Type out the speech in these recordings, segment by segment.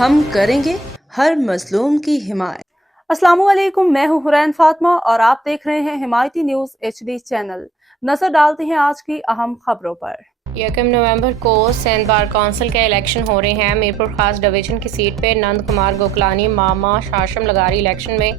हम करेंगे हर मजलूम की हिमायत। अस्सलामुअलैकुम, मैं हूं हुरैन फातिमा और आप देख रहे हैं हिमायती न्यूज HD चैनल। नजर डालते हैं आज की अहम खबरों पर। 1 नवंबर को सिंध बार काउंसिल के इलेक्शन हो रहे हैं। मीरपुर खास डिवीजन की सीट पे नंद कुमार गोकलानी मामा शाशम लगारी इलेक्शन में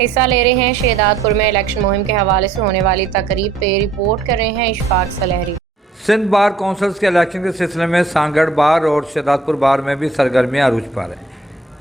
हिस्सा ले रहे हैं। शहदादपुर में इलेक्शन मुहिम के हवाले से होने वाली तकरीब पे रिपोर्ट कर रहे हैं इशफाक सलहरी। सिंध बार काउंसिल्स के इलेक्शन के सिलसिले में सांगड़ बार और शहदादपुर बार में भी सरगर्मियां अरूज पर हैं।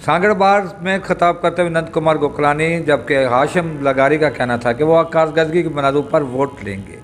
सांगड़ बार में खिताब करते हुए नंद कुमार गोकलानी, जबकि हाशिम लगारी का कहना था कि वो कारकर्दगी की बुनियादों पर वोट लेंगे।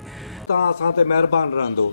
असां ते महिरबान रहंदो।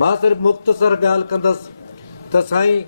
मां सिर्फ़ मुख़्तसर ॻाल्हि कंदसि त साईं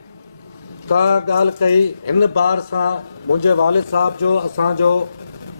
तव्हां ॻाल्हि कई हिन बार सां मुंहिंजे वालिद साहब जो असांजो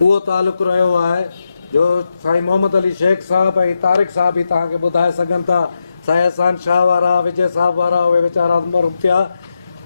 उहो तालुक़ु रहियो आहे जो साईं मोहम्मद अली शेख साहब ऐं तारिक साहब ई तव्हांखे ॿुधाए सघनि था। साईं अहसान शाह वारा, विजय साहब वारा, उहे वीचारा मरहूम थिया,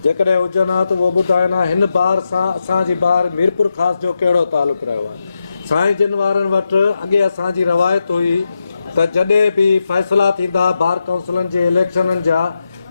जेकॾहिं हुजनि हा त उहो ॿुधाइनि हा हिन बार सां असांजी बार मीरपुर ख़ासि जो कहिड़ो तालुक़ु रहियो आहे। साईं जिन वारनि वटि अॻे असांजी रवायत हुई त जॾहिं बि फ़ैसिला थींदा बार काउंसिलनि जे इलेक्शननि जा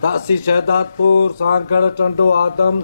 त असीं शहदादपुर, सांगड़, टंडो, आदम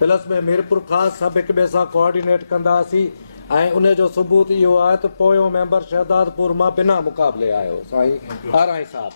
प्लस में मीरपुर ख़ासि सभु हिक ॿिए सां कोऑर्डिनेट कंदा हुआसीं ऐं उन जो सबूत इहो आहे त पोयों मेंबर शहदादपुर मां बिना मुक़ाबले आयो साईं आराई साहब।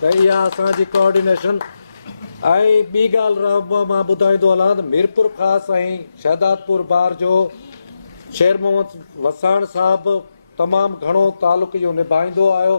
त इहा असांजी कोऑर्डिनेशन। ऐं ॿी ॻाल्हि मां ॿुधाईंदो हलां त मीरपुर ख़ासि ऐं शहदादपुर बार जो शेर मोहम्मद वसाण साहिबु तमामु घणो तालुक़ु इहो निभाईंदो आयो।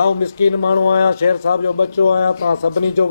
आउं मिसकीन माण्हू आहियां, शेर साहिब जो बचो आहियां, तव्हां सभिनी जो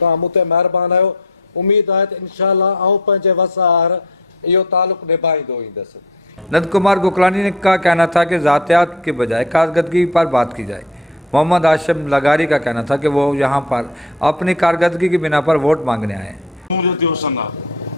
तव्हां मूं ते महिरबानी आहियो। उमेद आहे त इंशाअल्लाह आउं पंहिंजे वसार इहो तालुक़ु निभाईंदो ईंदुसि। नंद कुमार गोकलानी का कहना था कि ज़ातियात के बजाय कारकर्दगी पर बात की जाए। मोहम्मद हाशिम लगारी का कहना था कि वो यहाँ पर अपनी कारकर्दगी की बिना पर वोट मांगने आए।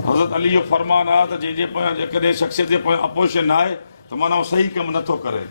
हज़रत अली जो फरमान आहे त जंहिंजे पोयां जेकॾहिं शख़्सियत जे पोयां अपोज़िशन आहे त माना उहो सही कमु नथो करे।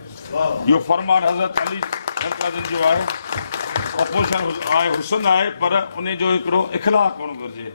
इहो फरमान हज़रत अली जो आहे। अपोज़िशन आहे, हुसन आहे, पर उन जो हिकिड़ो इख़लाक़ हुअणु घुरिजे,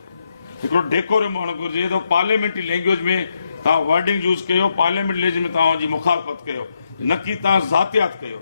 हिकिड़ो डेकोरम हुअणु घुरिजे। त पार्लियामेंट्री लैंग्वेज में तव्हां वर्डिंग यूज़ कयो, पार्लियामेंट्री लैंग्वेज में तव्हांजी मुखालफ़त कयो, न की तव्हां ज़ातियात कयो।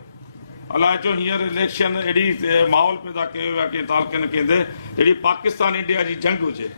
अलाए छो हींअर इलेक्शन अहिड़ी माहौल पैदा कयो आहे कंहिं तालुक़नि कंदे अहिड़ी पाकिस्तान इंडिया जी जंग हुजे।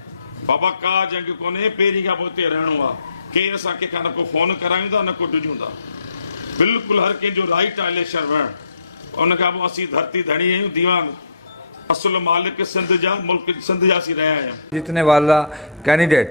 बाबा का जंग कोन्हे, पहिरीं खां पोइ हिते रहणो आहे। कंहिं असां कंहिंखां न को फ़ोन करायूं था, न को ॾिजूं था। बिल्कुलु हर कंहिंजो राइट आहे इलेक्शन विहणु। उनखां पोइ असीं धरती धणी आहियूं, दीवान असुल मालिक सिंध जा, मुल्क सिंध जा असीं रहिया आहियूं। जीतने वाला कैंडिडेट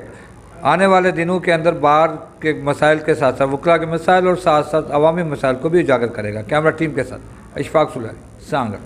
आने वाले दिनों के अंदर बार के मसाइल के साथ साथ वकला के मसाइल और साथ साथ अवामी मसाइल को भी उजागर करेगा। कैमरा टीम के साथ इशफाक सलहरी, सांगड़।